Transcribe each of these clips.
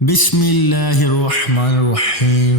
بسم اللہ الرحمن الرحیم۔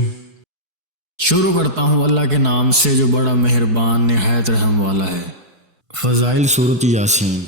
شروع کرتا ہوں اللہ کے نام سے جو بڑا مہربان نہایت رحم والا ہے۔ فضائل سورۃ یاسین۔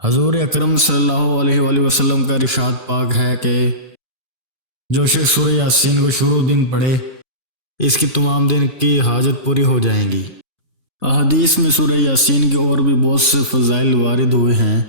حضور اکرم صلی اللہ علیہ وآلہ وسلم کا ارشاد پاک ہے کہ جو شخص سورہ یاسین کو شروع دن پڑھے اس کی تمام دن کی حاجت پوری ہو جائیں گی۔ احادیث میں سورہ یاسین کے اور بھی بہت سے فضائل وارد ہوئے ہیں۔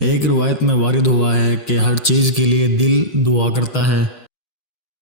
ایک روایت میں وارد ہوا ہے کہ ہر چیز کے لیے دل دعا کرتا ہے۔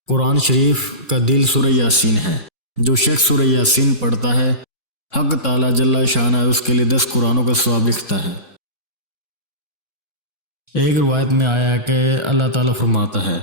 قرآن شریف کا دل سورہ یاسین ہے۔ جو شخص سورہ یاسین پڑھتا ہے حق تعالیٰ جل شانہ اس کے لیے 10 قرآنوں کا ثواب لکھتا ہے۔ ایک روایت میں آیا کہ اللہ تعالیٰ فرماتا ہے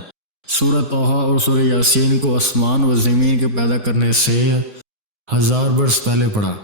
سورہ طٰہٰ اور سورہ یاسین کو آسمان و زمین کے پیدا کرنے سے 1000 برس پہلے پڑھا۔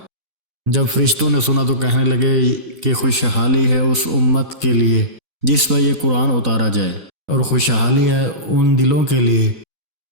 جب فرشتوں نے سنا تو کہنے لگے کہ خوشحالی ہے اس امت کے لیے جس پر یہ قرآن اتارا جائے، اور خوشحالی ہے ان دلوں کے لیے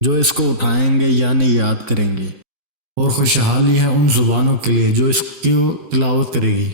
جو اس کو اٹھائیں گے یعنی یاد کریں گے، اور خوشحالی ہے ان زبانوں کے لیے جو اس کی تلاوت کرے گی۔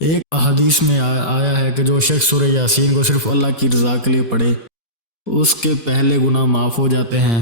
ایک احادیث میں آیا ہے کہ جو شخص سورہ یاسین کو صرف اللہ کی رضا کے لیے پڑھے اس کے پہلے گناہ معاف ہو جاتے ہیں،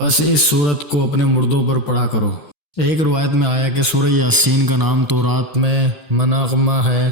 بس اس سورت کو اپنے مردوں پر پڑھا کرو۔ ایک روایت میں آیا کہ سورہ یاسین کا نام تورات میں منغمہ ہے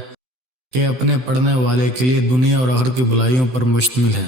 کہ اپنے پڑھنے والے کے لیے دنیا اور آخرت کی بھلائیوں پر مشتمل ہے،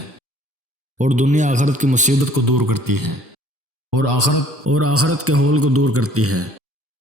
اور دنیا آخرت کی مصیبت کو دور کرتی ہے، اور آخرت کے ہول کو دور کرتی ہے۔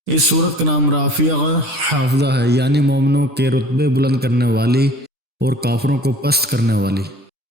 اس سورت کا نام رافعہ حافظہ ہے، یعنی مومنوں کے رتبے بلند کرنے والی اور کافروں کو پست کرنے والی۔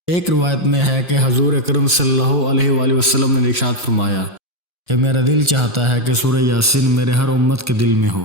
ایک روایت میں ہے کہ حضور اکرم صلی اللہ علیہ وآلہ وسلم نے ارشاد فرمایا کہ میرا دل چاہتا ہے کہ سورہ یاسین میرے ہر امت کے دل میں ہو۔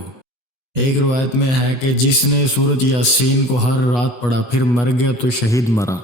ایک روایت میں ہے کہ جس نے سورۃ یاسین کو ہر رات پڑھا پھر مر گیا تو شہید مرا۔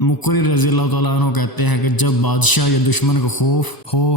مقرر رضی اللہ تعالیٰ عنہ کہتے ہیں کہ جب بادشاہ یا دشمن کا خوف ہو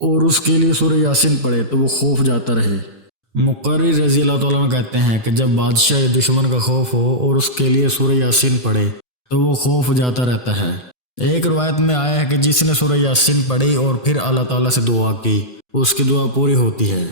اور اس کے لیے سورہ یاسین پڑھے تو وہ خوف جاتا رہے۔ مقرر رضی اللہ تعالیٰ عنہ کہتے ہیں کہ جب بادشاہ یا دشمن کا خوف ہو اور اس کے لیے سورہ یاسین پڑھے تو وہ خوف جاتا رہتا ہے۔ ایک روایت میں آیا ہے کہ جس نے سورہ یاسین پڑھی اور پھر اللہ تعالیٰ سے دعا کی اس کی دعا پوری ہوتی ہے۔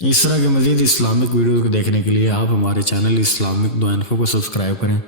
اس طرح کے مزید اسلامک ویڈیوز کو دیکھنے کے لیے آپ ہمارے چینل اسلامک دعا انفو کو سبسکرائب کریں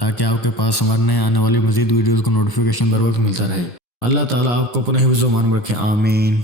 تاکہ آپ کے پاس ہمارے نئے آنے والی مزید ویڈیوز کو نوٹیفیکیشن بر وقت ملتا رہے۔ اللہ تعالیٰ آپ کو اپنے حفظ و امان میں رکھے، آمین۔